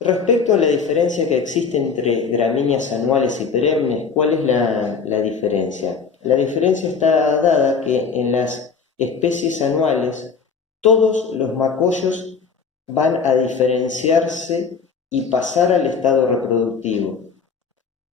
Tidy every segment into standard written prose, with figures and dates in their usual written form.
Respecto a la diferencia que existe entre gramíneas anuales y perennes, ¿cuál es la diferencia? La diferencia está dada que en las especies anuales todos los macollos van a diferenciarse y pasar al estado reproductivo.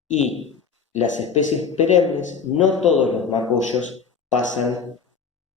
Y las especies perennes, no todos los macollos pasan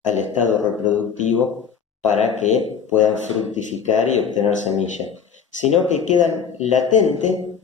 al estado reproductivo para que puedan fructificar y obtener semillas, sino que quedan latentes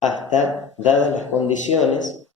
hasta dadas las condiciones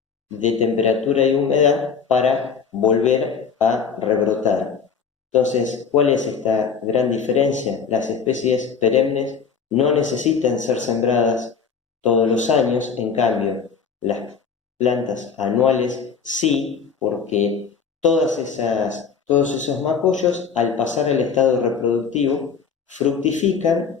de temperatura y humedad para volver a rebrotar. Entonces, ¿cuál es esta gran diferencia? Las especies perennes no necesitan ser sembradas todos los años, en cambio, las plantas anuales sí, porque todos esos macollos, al pasar al estado reproductivo, fructifican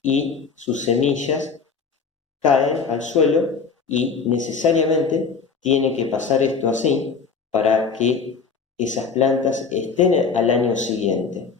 y sus semillas caen al suelo y necesariamente tiene que pasar esto así para que esas plantas estén al año siguiente.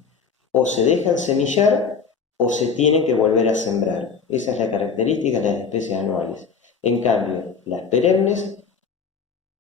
O se dejan semillar o se tienen que volver a sembrar. Esa es la característica de las especies anuales. En cambio, las perennes,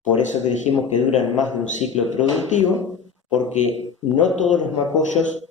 por eso que dijimos que duran más de un ciclo productivo, porque no todos los macollos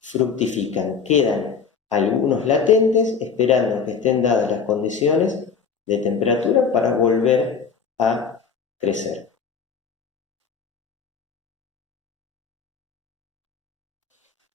fructifican, quedan algunos latentes esperando que estén dadas las condiciones de temperatura para volver a crecer.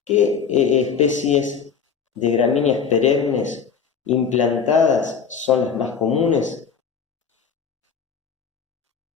¿Qué especies de gramíneas perennes implantadas son las más comunes?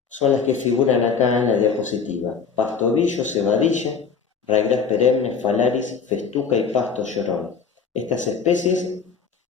Son las que figuran acá en la diapositiva: pastobillo, cebadilla, raygras perenne, phalaris, festuca y pasto llorón. Estas especies,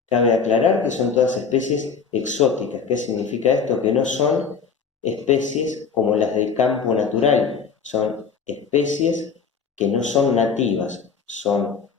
cabe aclarar que son todas especies exóticas. ¿Qué significa esto? Que no son especies como las del campo natural, son especies que no son nativas, son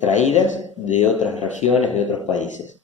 traídas de otras regiones, de otros países.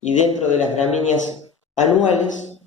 Y dentro de las gramíneas anuales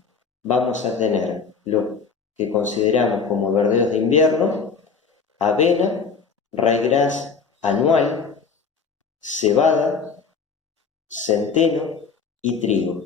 vamos a tener lo que consideramos como verdeos de invierno: avena, raygras anual, cebada, centeno y trigo.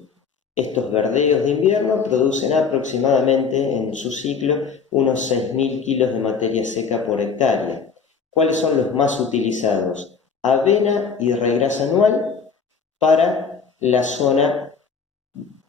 Estos verdeos de invierno producen aproximadamente en su ciclo unos 6.000 kilos de materia seca por hectárea. ¿Cuáles son los más utilizados? Avena y raygras anual para la zona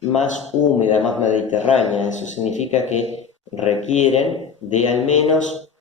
más húmeda, más mediterránea. Eso significa que requieren de al menos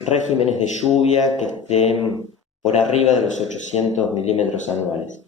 regímenes de lluvia que estén por arriba de los 800 milímetros anuales.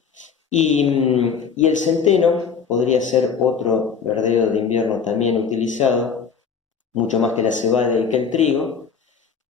Y el centeno podría ser otro verdeo de invierno también utilizado, mucho más que la cebada y que el trigo,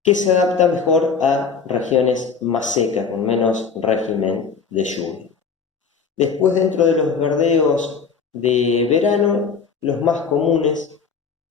que se adapta mejor a regiones más secas, con menos régimen de lluvia. Después, dentro de los verdeos de verano, los más comunes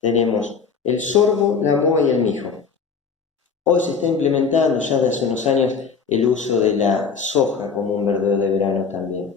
tenemos el sorgo, la moa y el mijo. Hoy se está implementando ya desde hace unos años el uso de la soja como un verdeo de verano también.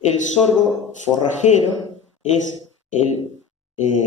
El sorgo forrajero es el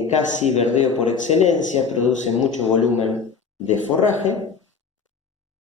casi verdeo por excelencia, produce mucho volumen de forraje,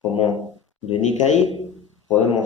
como lo indica ahí.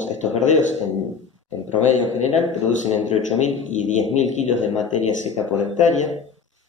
Estos verdeos en promedio general producen entre 8.000 y 10.000 kilos de materia seca por hectárea,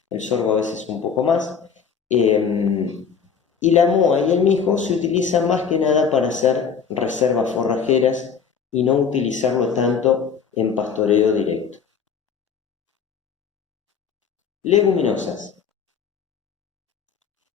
el sorgo a veces un poco más. Y la moa y el mijo se utilizan más que nada para hacer reservas forrajeras y no utilizarlo tanto en pastoreo directo. Leguminosas.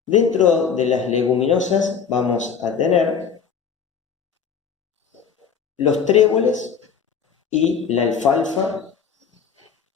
Dentro de las leguminosas vamos a tener los tréboles y la alfalfa,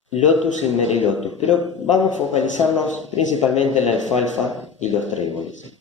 lotus y merilotus, pero vamos a focalizarnos principalmente en la alfalfa y los tréboles.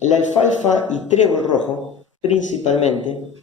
La alfalfa y trébol rojo principalmente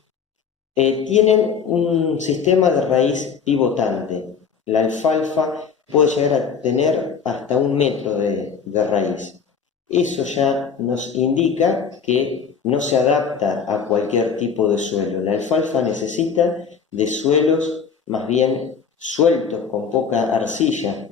tienen un sistema de raíz pivotante. La alfalfa puede llegar a tener hasta 1 metro de raíz. Eso ya nos indica que no se adapta a cualquier tipo de suelo. La alfalfa necesita de suelos más bien sueltos, con poca arcilla,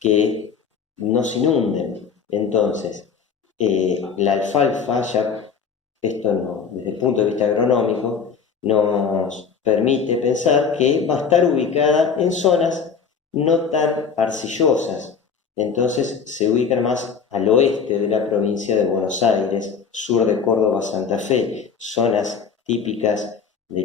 que no se inunden. Entonces, la alfalfa, ya esto no, desde el punto de vista agronómico, nos permite pensar que va a estar ubicada en zonas no tan arcillosas. Entonces se ubican más al oeste de la provincia de Buenos Aires, sur de Córdoba, Santa Fe, zonas típicas de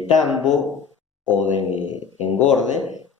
tambo o de engorde,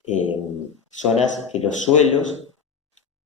zonas que los suelos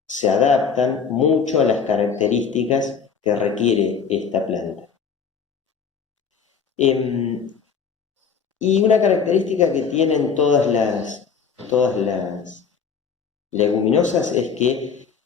se adaptan mucho a las características que requiere esta planta. Y una característica que tienen todas las leguminosas es que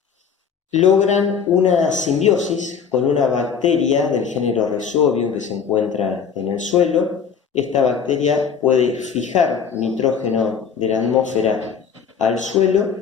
logran una simbiosis con una bacteria del género Rhizobium que se encuentra en el suelo. Esta bacteria puede fijar nitrógeno de la atmósfera al suelo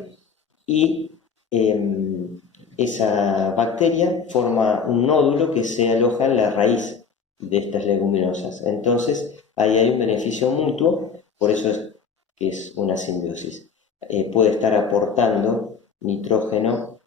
y esa bacteria forma un nódulo que se aloja en la raíz de estas leguminosas. Entonces, ahí hay un beneficio mutuo, por eso es que es una simbiosis. Puede estar aportando nitrógeno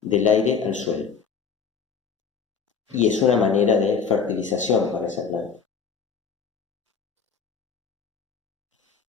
del aire al suelo. Y es una manera de fertilización para esa planta.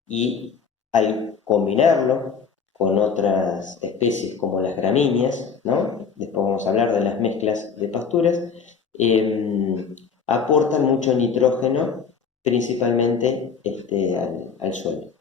Y al combinarlo con otras especies como las gramíneas, ¿no? Después vamos a hablar de las mezclas de pasturas, aportan mucho nitrógeno, principalmente al suelo.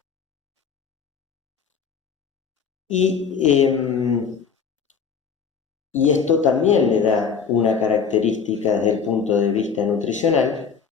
Y esto también le da una característica desde el punto de vista nutricional,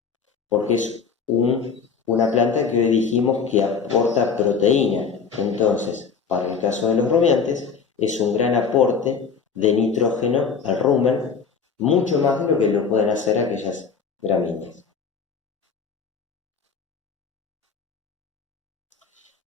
porque es una planta que hoy dijimos que aporta proteína. Entonces, para el caso de los rumiantes, es un gran aporte de nitrógeno al rumen, mucho más de lo que lo pueden hacer aquellas gramíneas.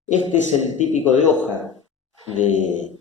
Este es el típico de hoja de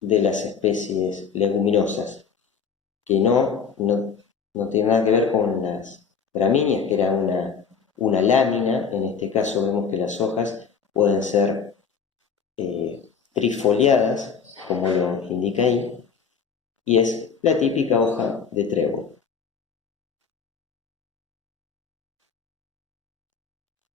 las especies leguminosas, que no tiene nada que ver con las gramíneas, que era una lámina. En este caso vemos que las hojas pueden ser trifoliadas, como lo indica ahí, y es la típica hoja de trébol.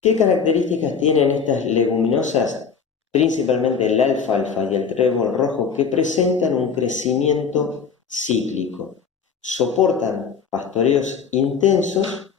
¿Qué características tienen estas leguminosas? Principalmente la alfalfa y el trébol rojo, que presentan un crecimiento cíclico. Soportan pastoreos intensos,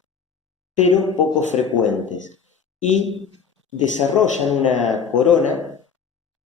pero poco frecuentes, y desarrollan una corona,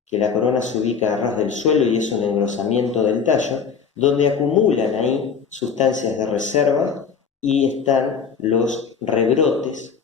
que la corona se ubica a ras del suelo y es un engrosamiento del tallo, donde acumulan ahí sustancias de reserva y están los rebrotes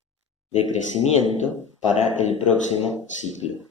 de crecimiento para el próximo ciclo.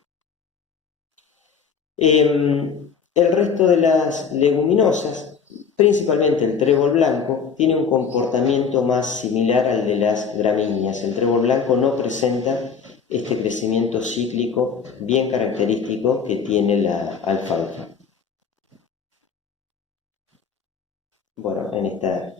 El resto de las leguminosas, principalmente el trébol blanco, tiene un comportamiento más similar al de las gramíneas. El trébol blanco no presenta este crecimiento cíclico bien característico que tiene la alfalfa. Bueno, en esta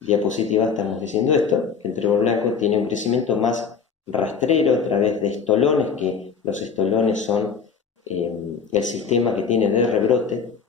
diapositiva estamos diciendo esto, que el trébol blanco tiene un crecimiento más rastrero a través de estolones, que los estolones son el sistema que tiene de rebrote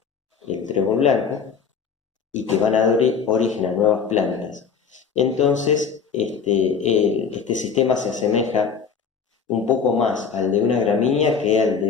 el trébol blanco y que van a dar origen a nuevas plantas. Entonces, este sistema se asemeja un poco más al de una gramínea que al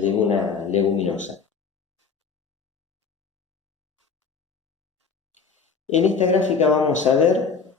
de una leguminosa. En esta gráfica vamos a ver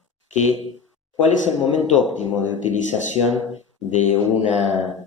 cuál es el momento óptimo de utilización de una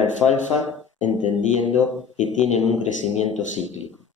alfalfa, entendiendo que tienen un crecimiento cíclico.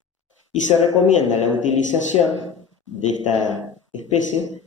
Y se recomienda la utilización de esta especie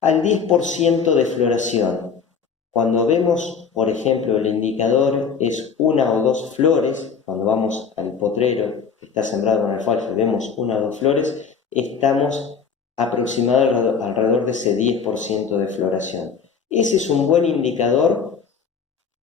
al 10% de floración. Cuando vemos, por ejemplo, el indicador es 1 o 2 flores, cuando vamos al potrero que está sembrado con alfalfa y vemos 1 o 2 flores, estamos aproximadamente alrededor de ese 10% de floración. Ese es un buen indicador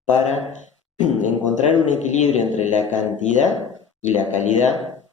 para encontrar un equilibrio entre la cantidad y la calidad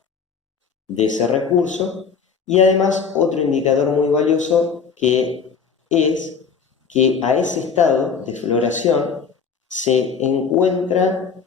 de ese recurso, y además otro indicador muy valioso que es que a ese estado de floración se encuentran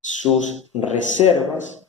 sus reservas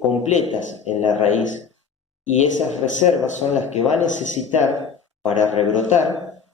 completas en la raíz, y esas reservas son las que va a necesitar para rebrotar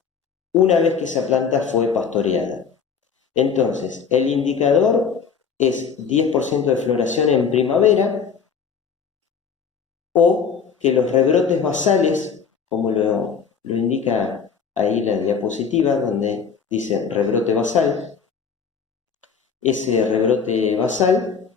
una vez que esa planta fue pastoreada. Entonces, el indicador es 10% de floración en primavera, o que los rebrotes basales, como lo indica ahí la diapositiva donde dice rebrote basal, ese rebrote basal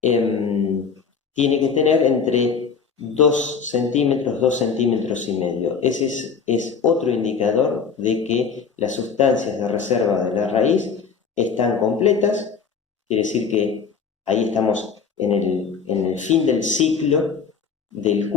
tiene que tener entre 2 centímetros, 2 centímetros y medio. Ese es otro indicador de que las sustancias de reserva de la raíz están completas, quiere decir que ahí estamos en el fin del ciclo del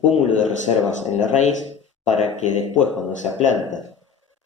cúmulo de reservas en la raíz, para que después, cuando esa planta,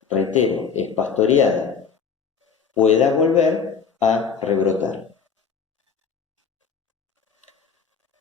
reitero, es pastoreada, pueda volver a rebrotar.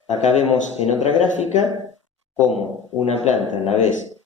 Acá vemos en otra gráfica cómo una planta, una vez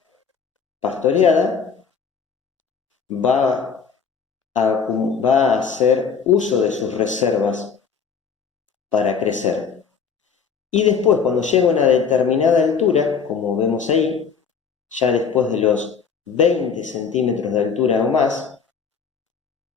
pastoreada, va a hacer uso de sus reservas para crecer. Y después, cuando llega a una determinada altura, como vemos ahí, ya después de los 20 centímetros de altura o más,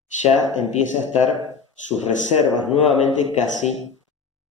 ya empieza a estar sus reservas nuevamente casi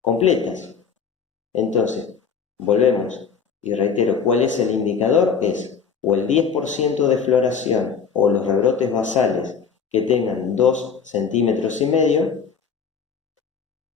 completas. Entonces, volvemos y reitero, ¿cuál es el indicador? Es o el 10% de floración o los rebrotes basales que tengan 2 centímetros y medio,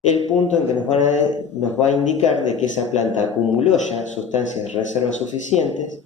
el punto en que nos va a indicar de que esa planta acumuló ya sustancias de reserva suficientes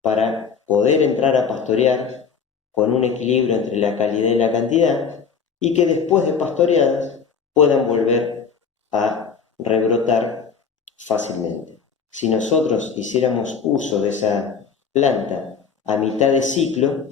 para poder entrar a pastorear con un equilibrio entre la calidad y la cantidad, y que después de pastoreadas puedan volver a rebrotar fácilmente. Si nosotros hiciéramos uso de esa planta a mitad de ciclo,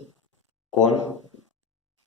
con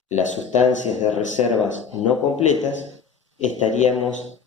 las sustancias de reservas no completas, estaríamos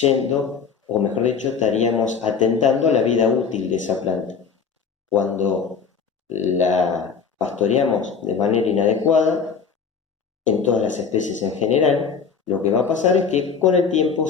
yendo, o mejor dicho, estaríamos atentando a la vida útil de esa planta. Cuando la pastoreamos de manera inadecuada, en todas las especies en general, lo que va a pasar es que con el tiempo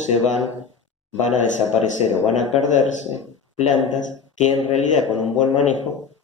van a desaparecer o van a perderse plantas que en realidad con un buen manejo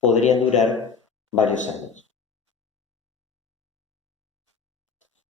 podrían durar varios años.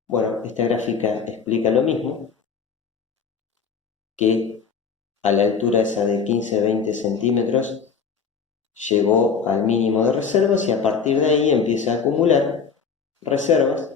Bueno, esta gráfica explica lo mismo, que a la altura esa de 15-20 centímetros llegó al mínimo de reservas, y a partir de ahí empieza a acumular reservas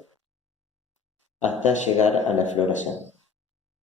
hasta llegar a la floración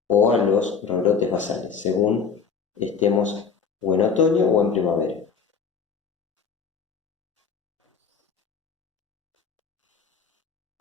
o a los rebrotes basales, según estemos o en otoño o en primavera.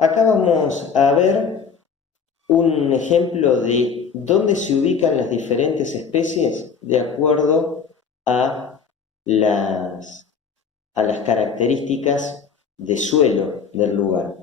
Acá vamos a ver un ejemplo de dónde se ubican las diferentes especies de acuerdo a las características de suelo del lugar.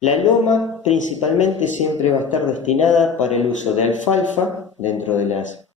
La loma principalmente siempre va a estar destinada para el uso de alfalfa dentro de las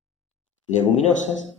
leguminosas,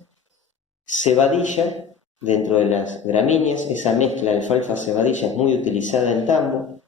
cebadilla dentro de las gramíneas. Esa mezcla alfalfa-cebadilla es muy utilizada en tambo.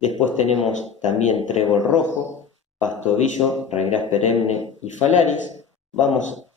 Después tenemos también trébol rojo, pastobillo, raygras perenne y phalaris. Vamos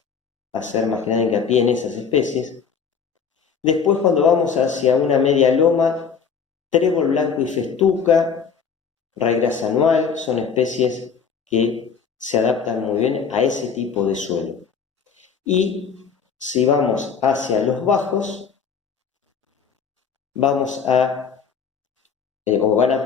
a hacer más que nada hincapié en esas especies. Después, cuando vamos hacia una media loma, trébol blanco y festuca, raygras anual, son especies que se adaptan muy bien a ese tipo de suelo. Y si vamos hacia los bajos, van a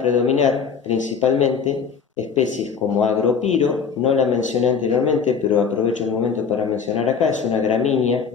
predominar principalmente especies como agropiro. No la mencioné anteriormente, pero aprovecho el momento para mencionar acá. Es una gramínea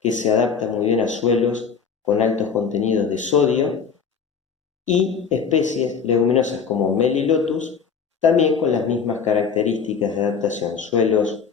que se adapta muy bien a suelos con altos contenidos de sodio, y especies leguminosas como Melilotus, también con las mismas características de adaptación, suelos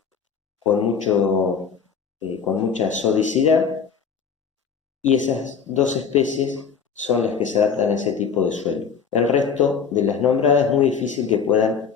con mucha sodicidad, y esas dos especies son las que se adaptan a ese tipo de suelo. El resto de las nombradas es muy difícil que puedan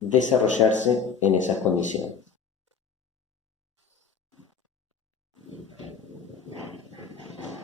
desarrollarse en esas condiciones.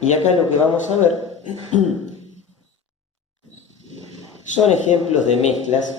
Y acá lo que vamos a ver son ejemplos de mezclas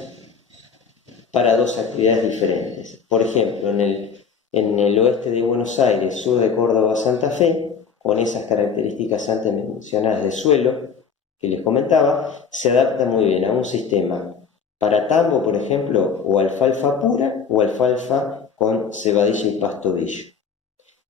para dos actividades diferentes. Por ejemplo, en el oeste de Buenos Aires, sur de Córdoba, Santa Fe, con esas características antes mencionadas de suelo que les comentaba, se adapta muy bien a un sistema para tambo, por ejemplo, o alfalfa pura o alfalfa con cebadilla y pastobillo.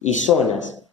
Y zonas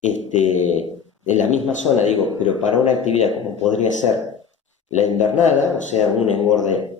de la misma zona, digo, pero para una actividad como podría ser la invernada, o sea, un engorde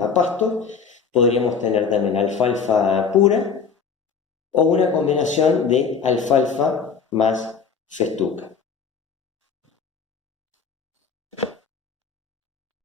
a pasto, podríamos tener también alfalfa pura o una combinación de alfalfa más festuca.